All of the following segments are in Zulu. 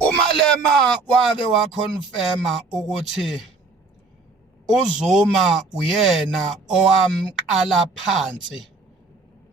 uMalema wake waconfirma ukuthi uZuma uyena owamqala phansi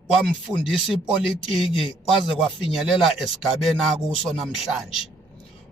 wamfundisa ipolitiki kwaze kwafinyelela esigabeni akuso namhlanje.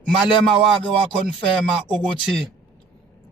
uMalema wake waconfirma ukuthi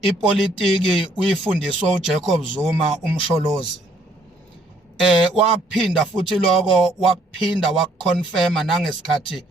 ipolitiki uyifundiswa uJacob Zuma umsholozi. Wakuphinda futhi lokho wakuphinda wakuconfirma nangesikhathi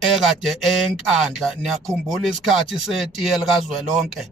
ekade enkandla. Niyakhumbula isikhathi setiye likazwelonke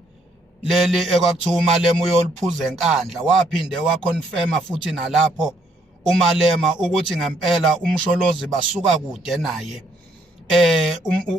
leli ekwakuthiwa uMalema uyoliphuza enkandla, waphinde waconfirma futhi nalapho uMalema ukuthi ngempela umsholozi basuka kude naye.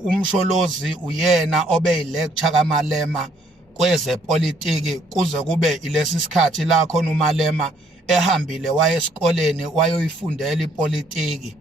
Umsholozi uyena obeyilecture kaMalema kwezepolitiki kuze kube ilesi sikhathi la khona uMalema ehambile waye esikoleni wayoyifundela ipolitiki,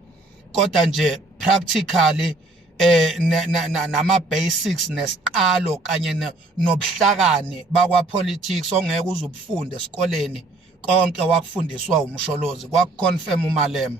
kodwa nje practically nama basics nesiqalo kanye nobuhlakani bakwa politics ongeke uzubufunde esikoleni konke wakufundiswa umsholozi. Kwakuconfirm uMalema.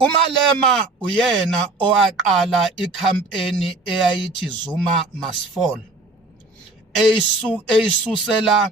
uMalema uyena owaqala icampaign eyayithi Zuma must fall, eyisusela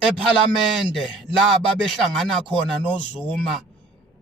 ePhalamende la babehlangana khona noZuma.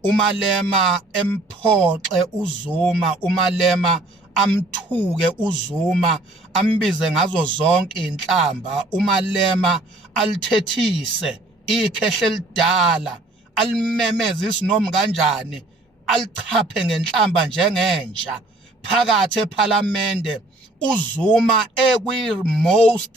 uMalema emphoxe uZuma, uMalema amthuke uZuma, ambize ngazo zonke inhlamba. uMalema alithethise ikhehle elidala, alimemeze isinoma kanjani, alichaphe ngenhlamba njengenja phakathi ePhalamende. uZuma ekwi-most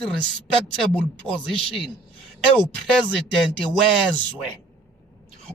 respectable position, ewupresident wezwe.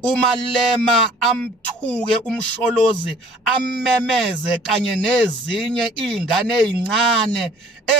uMalema amthuke umsholozi, amemeze kanye nezinye izingane ezincane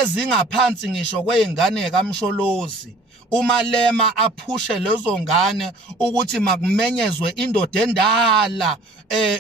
ezingaphansi ngisho kwezingane kaMsholozi. uMalema aphushe lezo ngane ukuthi makumenyezwe indoda endala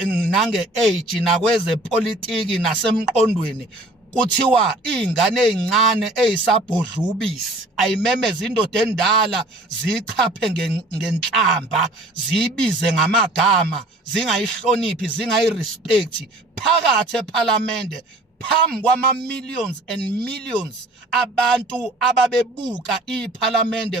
nange age nakwezepolitiki nasemqondweni. Kuthiwa izingane ezincane ezisabhodlubisi ayimemeze indoda endala, zichaphe ngenhlamba, zibize ngamagama, zingayihloniphi, zingayirespect phakathi ePhalamende, phambi kwama-millions and millions abantu ababebuka iPhalamende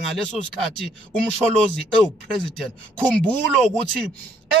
ngaleso sikhathi umsholozi ewupresident. Khumbula ukuthi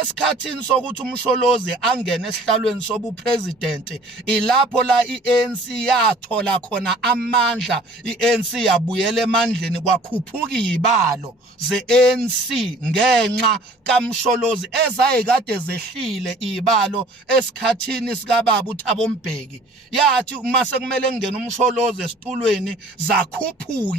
esikhathini sokuthi umsholozi angene esihlalweni sobupresident ilapho la iANC yathola khona amandla. iANC yabuyela emandleni, kwakhuphuka izibalo ze-ANC ngenxa kaMsholozi ezayikade zehlile izibalo esikhathini sikababa uThabo Mbeki. Yathi uma sekumele ngene umsholozi esitulweni zakhuphuka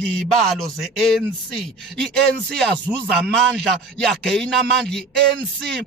izibalo ze-ANC. iANC yazuza amandla, yagain amandla. iANC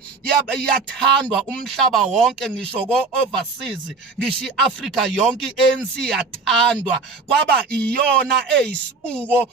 yathandwa umhlaba wonke, ngisho ko-overseas, ngisho i-Afrika yonke iANC yathandwa. Kwaba iyona eyisibuko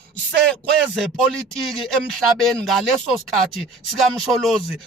kwezepolitiki emhlabeni ngaleso sikhathi sikaMsholozi.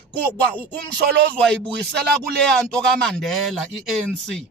umsholozi wayibuyisela kuleya nto kaMandela iANC.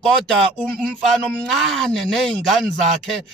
Kodwa umfana omncane nezingane zakhe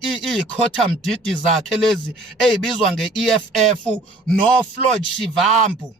ikhothamdidi zakhe lezi ezibizwa nge-EFF noFloyd Shivambu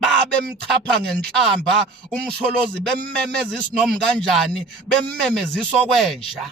babemchapha ngenhlamba umsholozi, bemmemeza isinoma kanjani, bemmemezisa okwenja.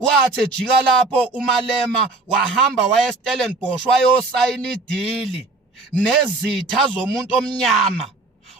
Wathi ejika lapho uMalema wahamba waya eStellenbosch wayosayina idili nezitha zomuntu omnyama,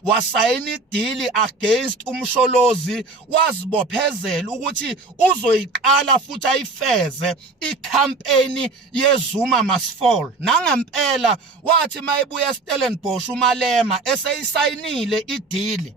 wasayina idili against umsholozi, wazibophezela ukuthi uzoyiqala futhi ayifeze icampaign yeZuma must fall. Nangempela wathi mayebuya eStellenbosch uMalema eseyisayinile idili,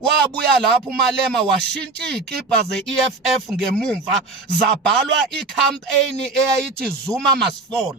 wabuya lapho uMalema washintsha izikipa ze-EFF ngemumva, zabhalwa icampaign eyayithi Zuma must fall.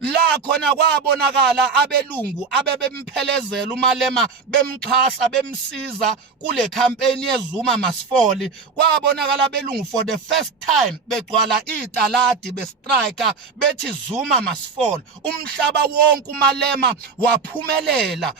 La khona kwabonakala abelungu abebemphelezela uMalema, bemxhasa, bemsiza kule campaign yeZuma must fall. Kwabonakala abelungu for the first time begcwala italadi, bestrika, bethi Zuma must fall. Umhlaba wonke uMalema waphumelela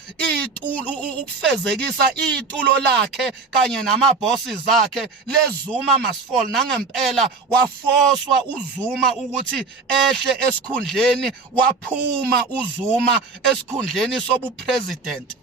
ukufezekisa itulo lakhe kanye namabosses akhe leZuma must fall. Nangempela wafoswa uZuma ukuthi ehle esikhundleni, waphuma uZuma esikhundleni sobupresident.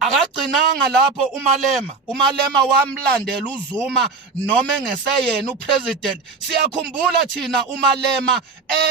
Akagcinanga lapho umalema wamlandela uZuma noma engeseyena upresident. Siyakhumbula thina umalema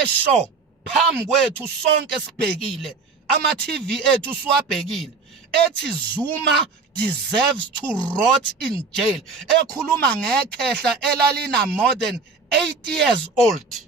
esho phambi kwethu sonke sibhekile, ama TV ethu siwabhekile, ethi Zuma deserves to rot in jail, ekhuluma ngekhehla elalina more than 80 years old.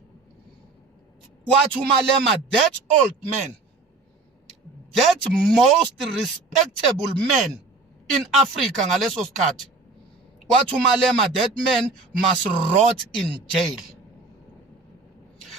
Wathi umalema, that old man, that most respectable man in Africa ngaleso sikhathi, wathi umalema, that man must rot in jail.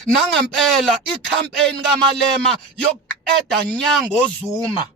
Nangempela icampaign kamalema yokuqeda nyango Zuma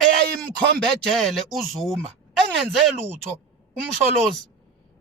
eyayimkhombe ejele uZuma engenze lutho umsholozi,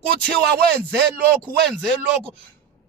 kuthiwa wenze lokhu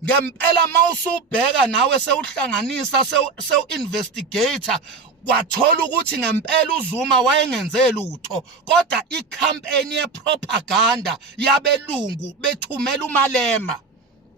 ngempela mawusubheka nawe sewuhlanganisa sewu-investigator kwathola ukuthi ngempela uZuma wayengenze lutho, kodwa icampaign yepropaganda yabelungu bethumela umalema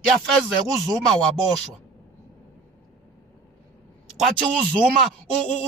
yafezeka uZuma waboshwa. Kwathi uZuma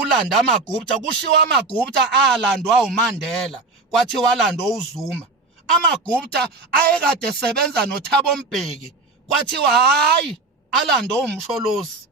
ulanda amaGupta, kushiwa amaGupta alandwa uMandela, kwathi walandwa uZuma. AmaGupta ayekade sebenza noThabo Mbeki, kwathiwa hayi alandwa uMsholozi.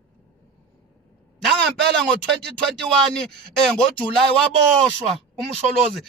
Nangempela ngo-2021 ngoJulayi waboshwa uMsholozi.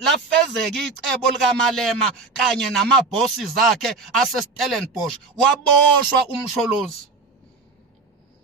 Lafezeka icebo likamalema kanye namabossi zakhe aseStellenbosch, waboshwa uMsholozi.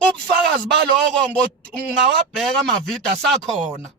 Ubufakazi baloko ungawabheka amavidiyo asakhona.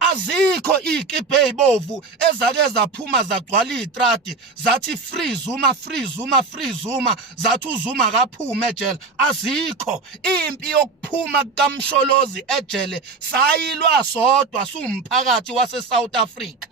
Azikho ikipe ezibovu ezake zaphuma zagcwala izitrati zathi free Zuma, free Zuma, free Zuma, zathi uZuma akaphume ejele. Azikho. Impi yokuphuma kaMsholozi ejele sayilwa sodwa sumphakathi wase-South Africa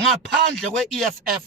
ngaphandle kwe-EFF.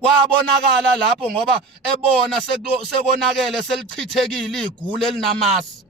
Wabonakala lapho ngoba ebona sekonakele selichithekile igule elinamasi.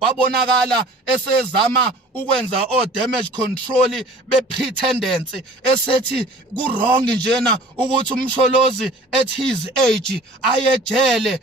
Wabonakala esezama ukwenza damage control be-pretendence, esethi ku-wrong njena ukuthi uMsholozi at his age ayejele,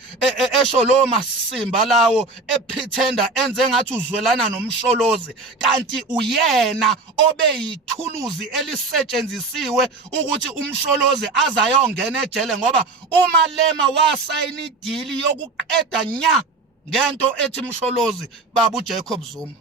esho lo masimba lawo epretender enze ngathi uzwelana noMsholozi, kanti uyena obeyithuluzi elisetshenzisiwe ukuthi uMsholozi azayongena ejele, ngoba umalema wasayina idili yokuqeda nya ngento ethi Msholozi baba uJacob Zuma.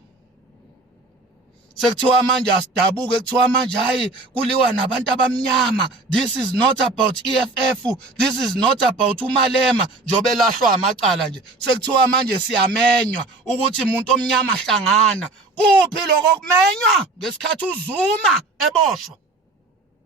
Sekuthiwa manje asidabuke, kuthiwa manje hayi kuliwa nabantu abamnyama. This is not about EFF, this is not about umalema, njobe lahlwa amacala nje. Sekuthiwa manje siyamenywa ukuthi umuntu omnyama hlangana. Kuphi lokho kumenywa ngesikhathi uZuma eboshwa?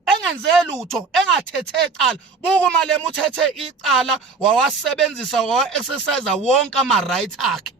Engenze lutho, engathethe icala. Buku umalema uthethe icala, wawasebenzisa, wawa-exercise wonke ama-rights akhe.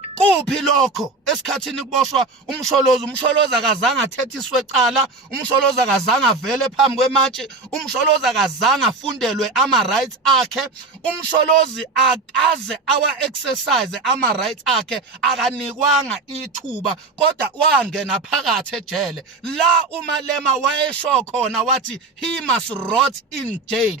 Kuphi lokho esikhathini kuboshwa uMsholozi? uMsholozi akazange athethiswe icala, uMsholozi akazange avele phambi kwematshi, uMsholozi akazange afundelwe ama-rights akhe, uMsholozi akaze awa-exercise ama-rights akhe, akanikwanga ithuba, kodwa wangena phakathi ejele la umalema wayesho khona wathi he must rot in jail.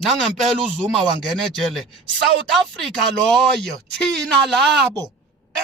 Nangempela uZuma wangena ejele. South Africa loyo thina labo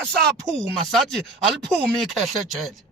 esaphuma sathi aliphuma ikhehla ejele.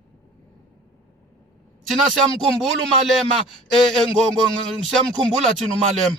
Thina siyamkhumbula umalema siyamkhumbula thina umalema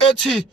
ethi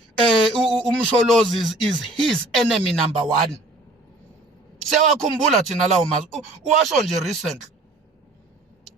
uMsholozi is his enemy number 1. Siyawakhumbula thina lawo mazwi. Uwasho nje recently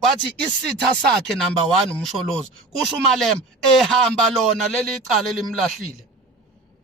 wathi isitha sakhe number 1 uMsholozi. Kusho umalema ehamba lona leli cala elimlahlile,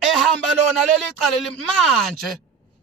ehamba lona leli cala manje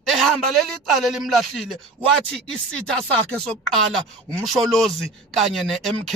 ehamba leli cala elimlahlile. Wathi isitha sakhe sokuqala uMsholozi kanye neMK.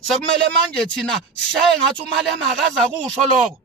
Sekumele manje thina sishaye ngathi umalema akaza kusho lokho.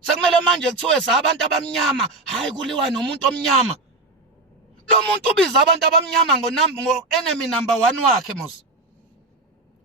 Sekumele manje kuthiwe sabantu abamnyama, hayi kuliwa nomuntu omnyama. Lo muntu ubiza abantu abamnyama ngo-enemy number 1 wakhe mos.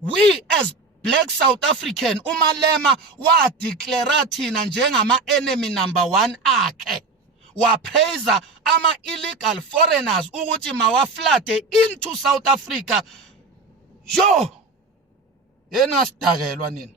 We as black South African, umalema wadeclare thina njengama-enemy number 1 akhe. Wapraise ama-illegal foreigners ukuthi mawaflade into South Africa. Yo! Yena ngasidakelwa nina.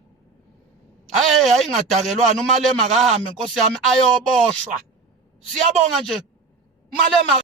Hayi ngadakelwana, umalema kahambe nkosi yami ayoboshwa. Siyabonga nje. male